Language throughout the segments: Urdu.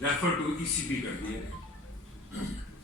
ریفر ٹو ای سی پی کر دیا،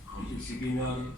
ہم ای سی پی میں آ گئے.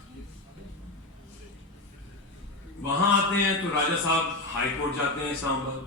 وہاں آتے ہیں تو راجہ صاحب ہائی کورٹ جاتے ہیں اسلام آباد.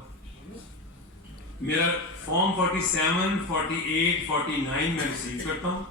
میرا فارم 47 48 49 میں ریسیو کرتا ہوں.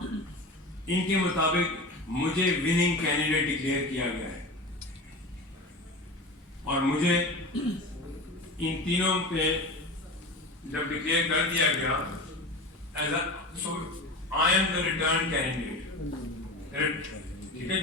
ان کے مطابق مجھے وننگ کینڈیڈیٹ ڈکلیئر کیا گیا ہے اور مجھے ان تینوں پہ جب ڈکلیئر کر دیا گیا as a so I am the return candidate. ٹھیک ہے.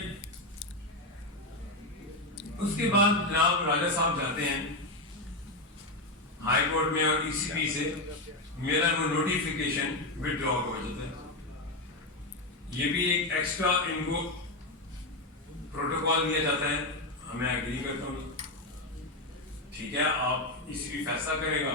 اس کے بعد جناب راجہ صاحب جاتے ہیں ہائی کورٹ میں اور ای سی پی سے میرا وہ نوٹیفیکیشن وڈرا ہو جاتا ہے. یہ بھی ایک ایکسٹرا ان کو پروٹوکال دیا جاتا ہے. ہمیں ایگری کرتا ہوں ٹھیک ہے آپ ای سی پی فیصلہ کرے گا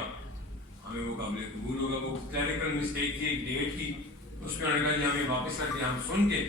ہمیں وہ قابل قبول ہوگا. وہ کلیریکل مسٹیک تھی ایک ڈیٹ کی اس میں انہوں نے کہا جی ہمیں واپس کر کے ہم سن کے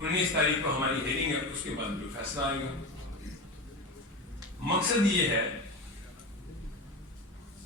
19 تاریخ کو ہماری ہیئرنگ ہے اس کے بعد جو فیصلہ آئے گا. مقصد یہ ہے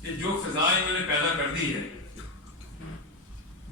کہ جو فضا انہوں نے پیدا کر دی ہے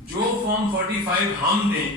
جو فارم 45 ہم دیں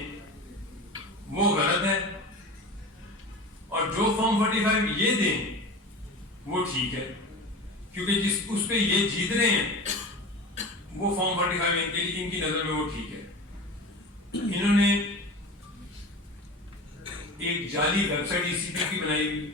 وہ غلط ہے اور جو فارم 45 یہ دیں وہ ٹھیک ہے کیونکہ جس اس پہ یہ جیت رہے ہیں وہ فارم 45 ان کی نظر میں وہ ٹھیک ہے. انہوں نے ایک جعلی ویب سائٹ ای سی پی کی بنائی ہوئی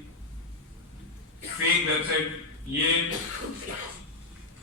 فیک ویب سائٹ. یہ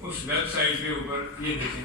اس ویب سائٹ کے اوپر یہ دیکھیں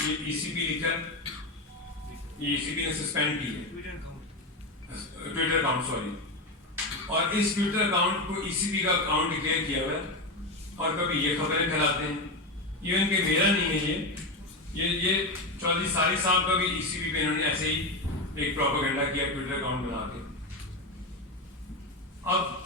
یہ ای سی پی لکھا ہے. یہ ای سی پی نے سسپینڈ کی ہے ٹویٹر اکاؤنٹ سوری اور اس ٹویٹر اکاؤنٹ کو ای سی پی کا اکاؤنٹ ڈکلیئر کیا ہوا ہے اور کبھی یہ خبریں پھیلاتے ہیں ایون کہ میرا نہیں ہے یہ چودھری ساری صاحب کا بھی ای سی پی پہ انہوں نے ایسے ہی ایک پروپیگنڈا کیا ٹویٹر اکاؤنٹ بنا کے. اب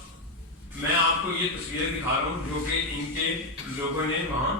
میں آپ کو یہ تصویریں دکھا رہا ہوں جو کہ ان کے لوگوں نے وہاں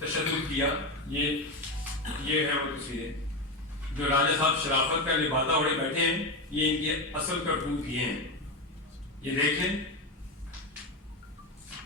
تشدد کیا. یہ ہے وہ تصویریں جو راجہ صاحب شرافت کا لبادہ اڑے بیٹھے ہیں. یہ ان کی اصل کرتوت یہ ہیں. یہ دیکھیں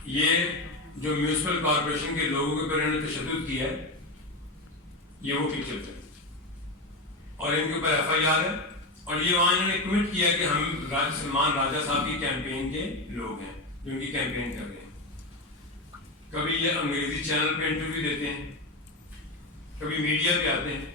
یہ جو میونسپل کارپوریشن کے لوگوں کے اوپر انہوں نے تشدد کیا ہے یہ وہ پکچر ہے اور ان کے اوپر ایف آئی آر ہے اور یہ وہاں انہوں نے کمٹ کیا کہ ہم سلمان راجہ صاحب کی کیمپین کے لوگ ہیں جو ان کی کیمپین کر رہے ہیں. کبھی یہ انگریزی چینل پہ انٹرویو دیتے ہیں کبھی میڈیا پہ آتے ہیں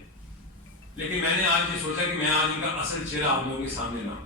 لیکن میں نے آج یہ سوچا کہ میں آج ان کا اصل چہرہ آپ لوگوں کے سامنے لاؤں.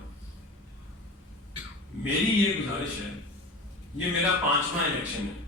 میری یہ گزارش ہے یہ میرا 5واں الیکشن ہے.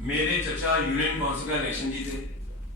میرے چچا یونین کونسل کا الیکشن جیتے,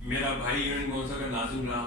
میرا بھائی یونین کونسل کا ناظم رہا,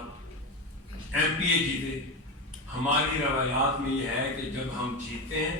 ایم پی اے جیتے. ہماری روایات میں یہ ہے کہ جب ہم جیتتے ہیں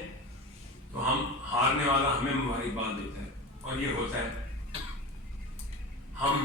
تو ہم ہارنے والا ہمیں مبارکباد دیتا ہے اور یہ ہوتا ہے.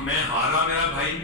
میں ہارا, میرا بھائی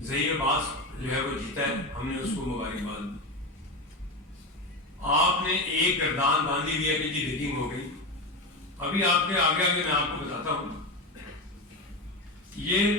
ظہیر عباس جو ہے وہ جیتا ہے, ہم نے اس کو مبارکباد دی. آپ نے ایک گردان باندھی ہوئی ہے کہ جی ریگنگ ہو گئی. ابھی آپ کے آگے میں آپ کو بتاتا ہوں. یہ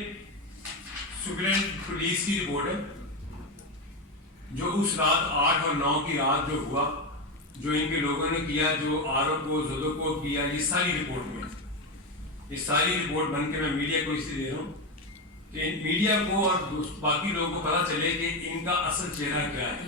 سپرنٹینڈنٹ پولیس کی رپورٹ ہے جو اس رات 8 اور 9 کی رات جو ہوا, جو ان کے لوگوں نے کیا, جو آر او کو زدو کو کیا, یہ ساری رپورٹ میں, یہ ساری رپورٹ بن کے میں میڈیا کو اس لیے دے رہا ہوں کہ میڈیا کو اور باقی لوگوں کو پتا چلے کہ ان کا اصل چہرہ کیا ہے.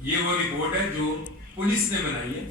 یہ وہ رپورٹ ہے جو پولیس نے بنائی ہے,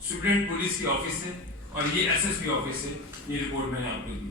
سپرنٹینڈنٹ پولیس کے آفس سے, اور یہ ایس ایس پی آفس سے یہ رپورٹ میں نے آپ کو دی.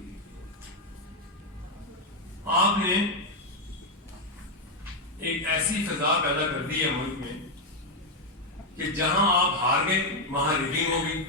آپ نے ایک ایسی فضا پیدا کر دی ہے ملک میں کہ جہاں آپ ہار گئے وہاں ریگنگ ہو گئی,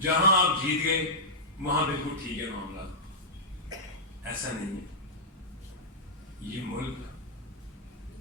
جہاں آپ جیت گئے وہاں بالکل ٹھیک ہے معاملات. ایسا نہیں ہے. یہ ملک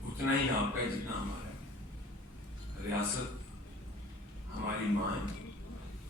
اتنا ہی آپ کا ہے جتنا ہمارا ہے. ریاست ہماری ماں ہے.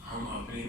ہم اپنے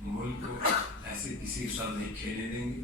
ملک کو ایسے کسی کے ساتھ نہیں کھیلنے دیں گے,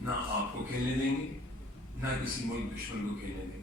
نہ آپ کو کھیلنے دیں گے, نہ کسی ملک دشمن کو کھیلنے دیں گے.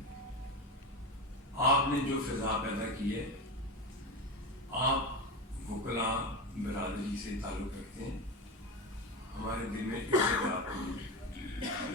آپ نے جو فضا پیدا کی ہے, آپ وکلا برادری سے تعلق رکھتے ہیں, ہمارے دل میں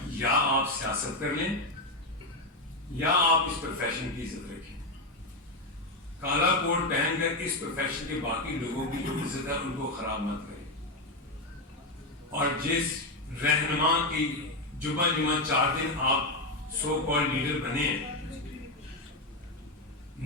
یا آپ سیاست کر لیں یا آپ اس پروفیشن کی عزت رکھیں. کالا کوٹ پہن کر اس پروفیشن کے باقی لوگوں کی جو عزت ہے ان کو خراب مت کریں. اور جس رہنما کی جمعہ 4 دن آپ سو کال لیڈر بنے ہیں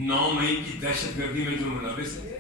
9 مئی کی دہشت گردی میں جو ملوث ہے،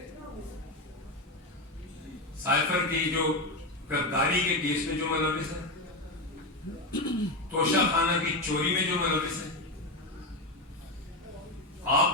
سائفر کی جو غداری کے کیس میں جو ملوث ہے، توشہ خانہ کی چوری میں جو ملوث ہے، آپ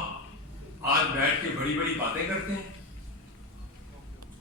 آج بیٹھ کے بڑی بڑی باتیں کرتے ہیں.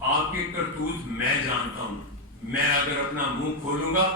آپ کے کرتوت میں جانتا ہوں. میں اگر اپنا منہ کھولوں گا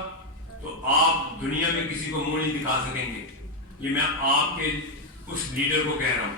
تو آپ دنیا میں کسی کو منہ نہیں دکھا سکیں گے. یہ میں آپ کے اس لیڈر کو کہہ رہا ہوں.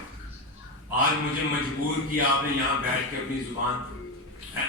آج مجھے مجبور کیا آپ نے یہاں بیٹھ کے اپنی زبان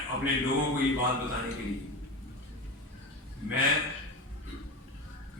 اپنے لوگوں کو یہ بات بتانے کے لیے.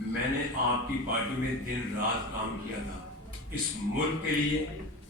میں نے آپ کی پارٹی میں دن رات کام کیا تھا، اس ملک کے لیے،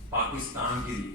پاکستان کے لیے.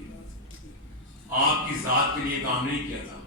آپ کی ذات کے لیے کام نہیں کیا تھا.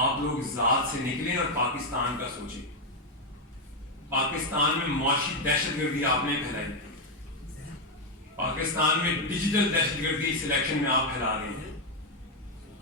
آپ لوگ ذات سے نکلیں اور پاکستان کا سوچیں. پاکستان میں معاشی دہشت گردی آپ نے پھیلائی. پاکستان میں ڈیجیٹل دہشت گردی اس الیکشن میں آپ پھیلا رہے ہیں.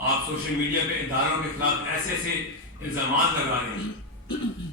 آپ سوشل میڈیا پہ اداروں کے خلاف ایسے ایسے الزامات لگا رہے ہیں.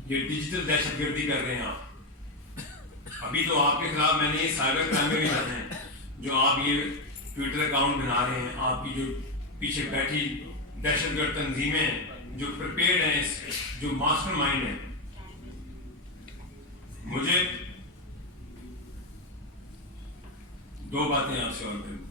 یہ ڈیجیٹل دہشت گردی کر رہے ہیں آپ. ابھی تو آپ کے خلاف میں نے یہ سائبر کرائم میں بھی جانا ہے. جو آپ یہ ٹویٹر اکاؤنٹ بنا رہے ہیں، آپ کی جو پیچھے بیٹھی دہشت گرد تنظیمیں ہیں جو پریپیئرڈ ہیں، جو ماسٹر مائنڈ ہیں. مجھے 2 باتیں آپ سے اور کروں.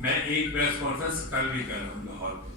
میں ایک پریس کانفرنس کل بھی کر رہا ہوں لاہور میں.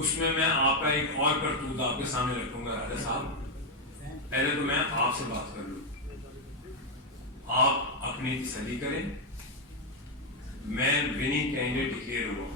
اس میں آپ کا ایک اور کرتوت آپ کے سامنے رکھوں گا. راجا صاحب، پہلے تو میں آپ سے بات کر لوں. آپ اپنی تسلی کریں. میں وننگ کینڈیڈیٹ ڈکلیئر ہوا.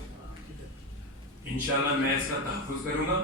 انشاءاللہ میں اس کا تحفظ کروں گا.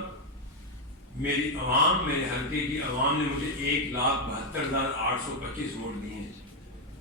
میری عوام، میرے حلقے کی عوام نے مجھے 1,72,825 ووٹ دیے ہیں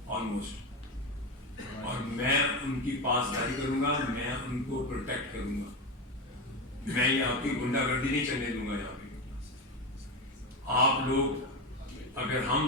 آلموسٹ. اور میں ان کی پاسداری کروں گا. میں ان کو پروٹیکٹ کروں گا. میں یہ آپ کی گنڈا گردی نہیں چلنے دوں گا یہاں پہ. آپ لوگ اگر ہم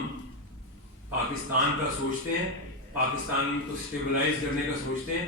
پاکستان کا سوچتے ہیں، پاکستان کو سٹیبلائز کرنے کا سوچتے ہیں،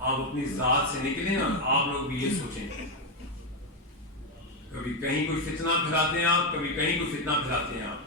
آپ اپنی ذات سے نکلیں اور آپ لوگ بھی یہ سوچیں. کبھی کہیں کوئی فتنہ پھیلاتے ہیں آپ، کبھی کہیں کوئی فتنہ پھیلاتے ہیں آپ.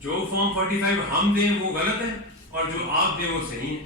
جو فارم 45 ہم دیں وہ غلط ہے اور جو آپ دیں وہ صحیح ہے.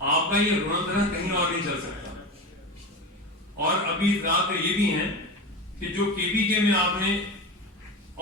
آپ کا یہ رونا دھونا کہیں اور نہیں چل سکتا. اور ابھی رات یہ بھی ہیں کہ جو کے پی کے میں آپ نے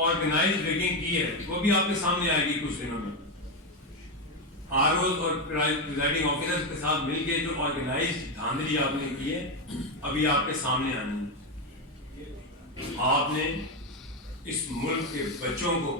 آرگنائز ریگنگ کی ہے وہ بھی آپ کے سامنے آئے گی کچھ دنوں میں. آر اوز اور پریزائڈنگ آفیسر کے ساتھ مل کے جو آرگنائز دھاندلی آپ نے کی ہے ابھی آپ کے سامنے آنی ہے. آپ نے اس ملک کے بچوں کو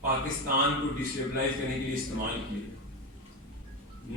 پاکستان کو ڈسٹیبلائز کرنے کے لیے استعمال کیا.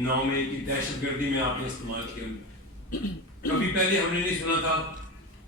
9 مئی کی دہشت گردی میں آپ نے استعمال کیا. کبھی پہلے ہم نے نہیں سنا تھا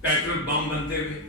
پیٹرول بم بنتے ہوئے.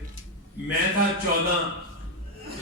میں تھا 14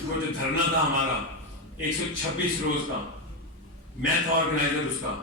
وہ جو دھرنا تھا ہمارا 126 روز کا، میں تھا آرگنائزر اس کا.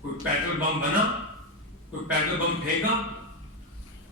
کوئی پیٹرول بم بنا، کوئی پیٹرول بم پھینکا.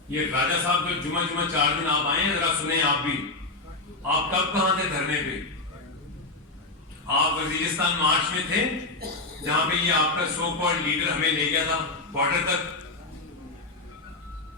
یہ راجہ صاحب جو جمعہ 4 دن آپ آئے ہیں، ذرا سنیں آپ بھی. آپ کب کہاں تھے دھرنے پہ؟ آپ وزیرستان مارچ میں تھے جہاں پہ یہ آپ کا سو کالڈ لیڈر ہمیں لے گیا تھا بارڈر تک.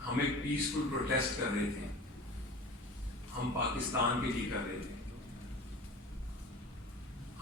ہم ایک پیسفل پروٹیسٹ کر رہے تھے. ہم پاکستان کے لیے کر رہے تھے.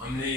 ہم نے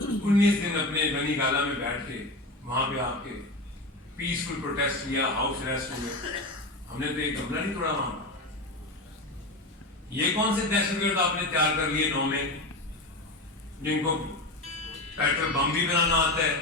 19 دن اپنے بنی گالا میں بیٹھ کے وہاں پہ آپ کے پیسفل پروٹیسٹ کیا. ہاؤس اریسٹ ہوئے. ہم نے تو ایک کمرہ نہیں توڑا وہاں. یہ کون سے دہشت گرد آپ نے تیار کر لیے 9 میں، جن کو پیٹرول بم بھی بنانا آتا ہے،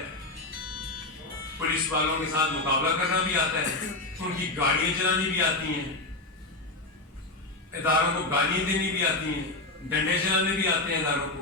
پولیس والوں کے ساتھ مقابلہ کرنا بھی آتا ہے، ان کی گاڑیاں چلانی بھی آتی ہیں، اداروں کو گالیاں دینی بھی آتی ہیں، ڈنڈے چلانے بھی آتے ہیں اداروں کو.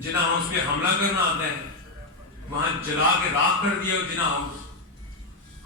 جناح ہاؤس پہ حملہ کرنا آتا ہے، وہاں جلا کے راکھ کر دیا جناح ہاؤس.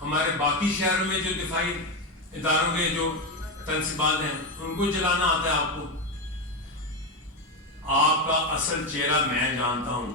ہمارے باقی شہروں میں جو دفاعی اداروں کے جو تنصیبات ہیں ان کو جلانا آتا ہے آپ کو. آپ کا اصل چہرہ میں جانتا ہوں.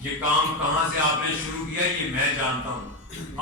یہ کام کہاں سے آپ نے شروع کیا یہ میں جانتا ہوں.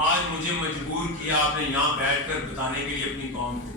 آج مجھے مجبور کیا آپ نے یہاں بیٹھ کر بتانے کے لیے اپنی قوم کو.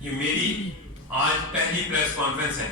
یہ میری آج پہلی پریس کانفرنس ہے،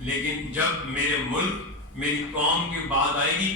لیکن جب میرے ملک، میری قوم کی بات آئے گی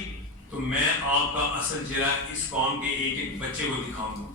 تو میں آپ کا اصل چہرہ اس قوم کے ایک ایک بچے کو دکھاؤں گا.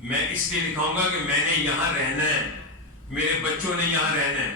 میں اس لیے دکھاؤں گا کہ میں نے یہاں رہنا ہے، میرے بچوں نے یہاں رہنا ہے.